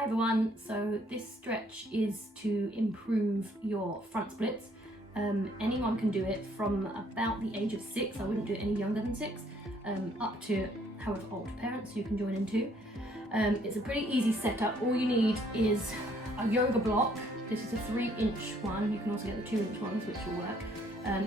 Hi everyone, so this stretch is to improve your front splits. Anyone can do it from about the age of 6, I wouldn't do it any younger than 6, up to however old parents you can join in too. It's a pretty easy setup. All you need is a yoga block. This is a 3-inch one, you can also get the 2-inch ones which will work.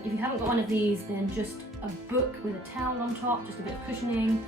If you haven't got one of these, then just a book with a towel on top, just a bit of cushioning,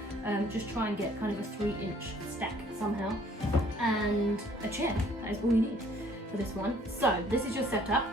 just try and get kind of a 3-inch stack somehow, and a chair. That is all you need for this one. So this is your setup.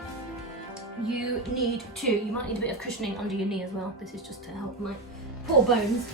You might need a bit of cushioning under your knee as well. This is just to help my poor bones.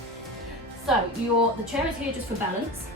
So the chair is here just for balance,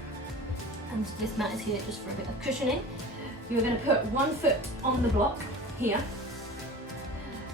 and this mat is here just for a bit of cushioning. You're going to put one foot on the block here,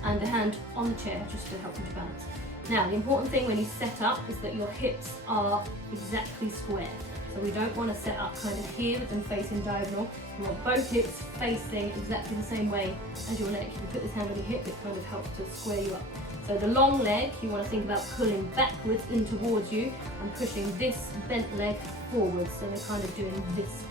and the hand on the chair just to help you to balance. Now, the important thing when you set up is that your hips are exactly square. So we don't want to set up kind of here with them facing diagonal. You want both hips facing exactly the same way as your leg. If you put this hand on your hip, it kind of helps to square you up. So the long leg, you want to think about pulling backwards in towards you and pushing this bent leg forwards. So they're kind of doing this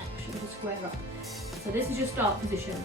action to square up. So this is your start position.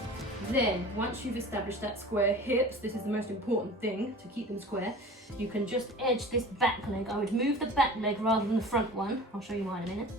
Then, once you've established that square hips, this is the most important thing to keep them square, you can just edge this back leg. I would move the back leg rather than the front one. I'll show you why in a minute.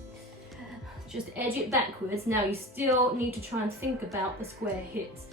Just edge it backwards. Now you still need to try and think about the square hips.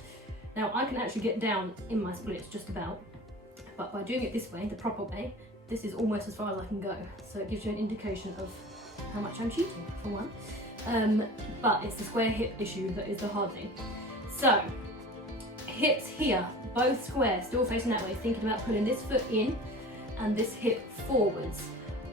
Now I can actually get down in my splits just about, but by doing it this way, the proper way, this is almost as far as I can go. So it gives you an indication of how much I'm cheating, for one. But it's the square hip issue that is the hard thing. So, hips here, both square, still facing that way, thinking about pulling this foot in and this hip forwards.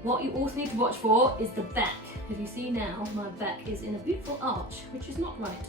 What you also need to watch for is the back. If you see now, my back is in a beautiful arch, which is not right.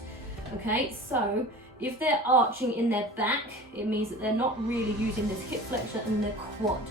Okay, so if they're arching in their back, it means that they're not really using this hip flexor and their quad.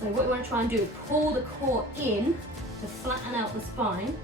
So what you want to try and do is pull the core in to flatten out the spine,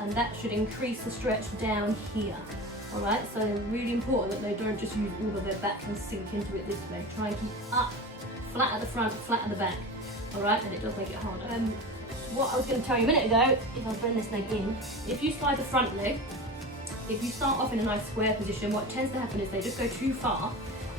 and that should increase the stretch down here. Alright, so it's really important that they don't just use all of their back and sink into it this way. Try and keep up, flat at the front, flat at the back. Alright, and it does make it harder. What I was going to tell you a minute ago, if I bring this leg in, if you slide the front leg, if you start off in a nice square position, what tends to happen is they just go too far,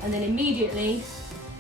and then immediately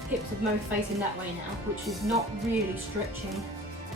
hips are both facing that way now, which is not really stretching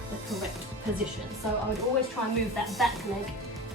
the correct position. So I would always try and move that back leg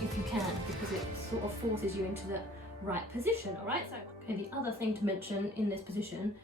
if you can, because it sort of forces you into the right position. All right, so okay, the other thing to mention in this position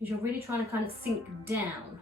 is you're really trying to kind of sink down.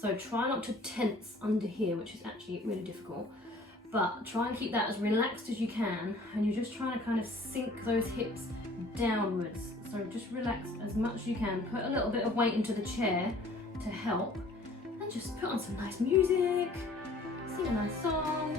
So try not to tense under here, which is actually really difficult, but try and keep that as relaxed as you can, and you're just trying to kind of sink those hips downwards. So just relax as much as you can, put a little bit of weight into the chair to help, and just put on some nice music, sing a nice song,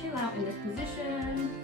chill out in this position.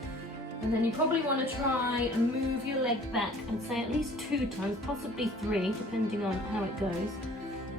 And then you probably want to try and move your leg back and say at least 2 times, possibly 3, depending on how it goes.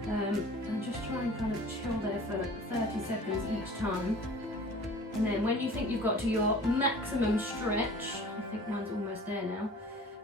And just try and kind of chill there for 30 seconds each time. And then when you think you've got to your maximum stretch, I think mine's almost there now,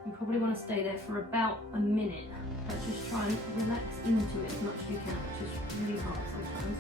you probably want to stay there for about a minute. But just try and relax into it as much as you can, which is really hard sometimes.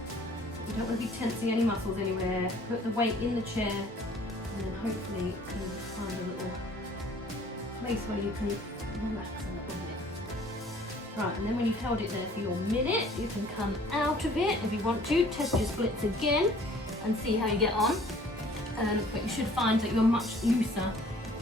You don't want to be tensing any muscles anywhere. Put the weight in the chair, and then hopefully you can find a little place where you can relax a little bit. Right, and then when you've held it there for your minute, you can come out of it if you want to, test your splits again and see how you get on. But you should find that you're much looser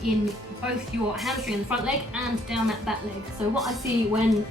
in both your hamstring and the front leg and down that back leg. So what I see when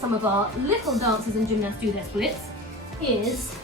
some of our little dancers and gymnasts do their splits is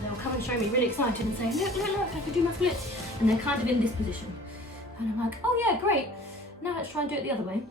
they'll come and show me really excited and say, look, I can do my splits. And they're kind of in this position. And I'm like, oh yeah, great. Now let's try and do it the other way.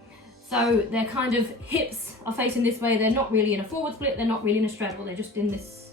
So their kind of hips are facing this way. They're not really in a forward split. They're not really in a straddle. They're just in this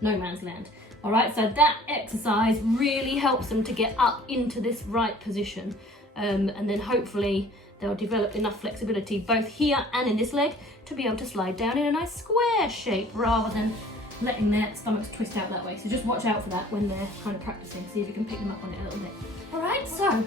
no man's land. All right, so that exercise really helps them to get up into this right position. And then hopefully they'll develop enough flexibility both here and in this leg to be able to slide down in a nice square shape rather than letting their stomachs twist out that way. So just watch out for that when they're kind of practicing. See if you can pick them up on it a little bit. All right, so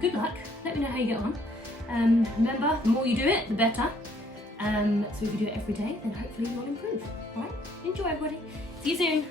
good luck. Let me know how you get on. Remember, the more you do it, the better. So if you do it every day, then hopefully you'll improve. All right, enjoy everybody. See you soon.